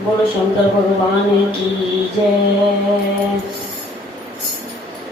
बोलो शंकर भगवान की जय।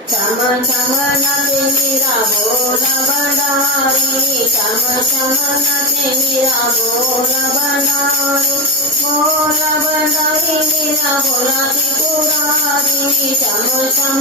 चम चम नटे मीरा भोला भंडारी, चम चम नटे मीरा भोला भंडारी, भोला भंडारी मीरा भोला त्रिपुरारी। चम चम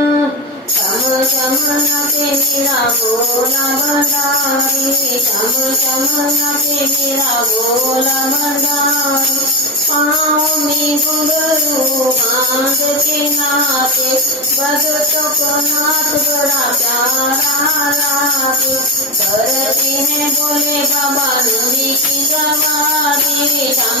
नटे मीरा भोला भंडारी, चम चम नटे मीरा भोला भंडारी। पाँव में घुंघरू बांध के नाचे, भगतों को नाच बड़ा प्यारा लागे। करते हैं बोले बाबा नंदी की सवारी। चम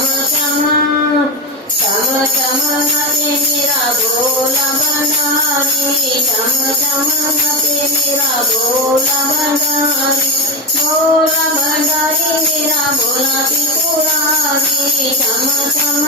चम नटे मेरा भोला भंडारी, चम चम नटे मेरा भोला भंडारी, भोला भंडारी मेरा भोला त्रिपुरारी। चम चम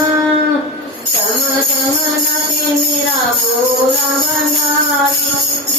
नटे मेरा भोला भंडारी।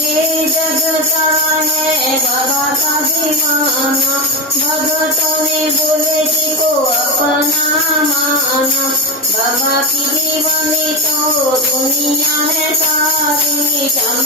ये जग सारा है बाबा का दीवाना, भगतों ने बोले जी को अपना माना। बाबा की दीवानी तो दुनिया है सारी। चम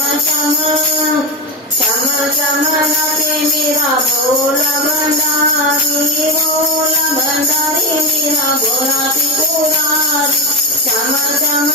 चम नटे मेरा भोला भंडारी, भोला भंडारी मेरा भोला त्रिपुरारी। चम चम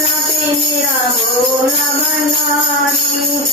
नटे मेरा भोला भंडारी।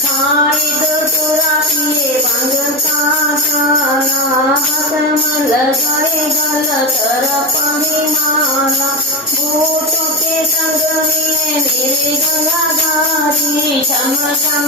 खाई दो तुरा पिए भंग का गाना, भस्म लगाए गल तरपनी माला। बूटों के संग मिले मेरे गंगाधारी। चम चम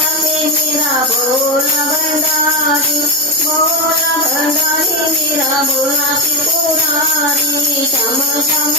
नटे मेरा भोला भंडारी, भोला भंडारी मेरा भोला त्रिपुरारी। चम चम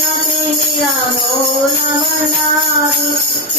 नटे मेरा भोला भंडारी।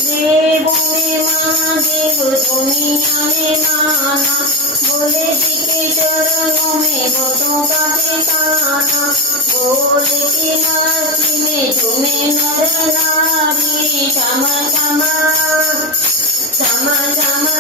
देवों में महादेव दुनिया में नाना, भोले जी के चरणों में भक्तों का ठिकाना। भोले की मस्ती में झूमे नर नारी। चम चम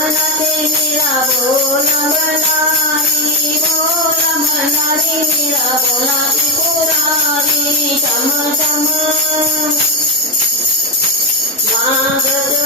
नटे मेरा भोला भंडारी, भोला भंडारी मेरा भोला त्रिपुरारी। चम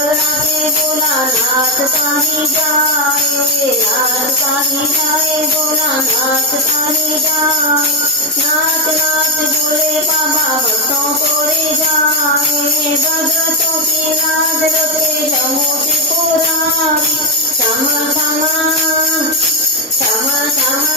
राधे बोला नाथ तारी जाए, नाथ तारी जाए बोला नाथ तारी जाए। नाथ नाथ बोले बाबा भक्तों को रे जाए, भगतों की लाज रखे जम्मू त्रिपुरारी। चम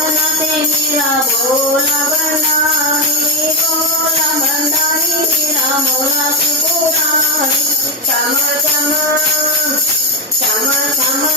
नटे मेरा भोला भंडारी, भोला भंडारी मेरा भोला त्रिपुरारी। चम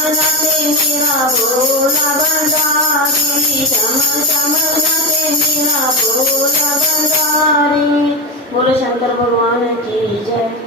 नटे मेरा भोला भंडारी, चम नटे मेरा भोला भंडारी। बोलो शंकर भगवान की जय।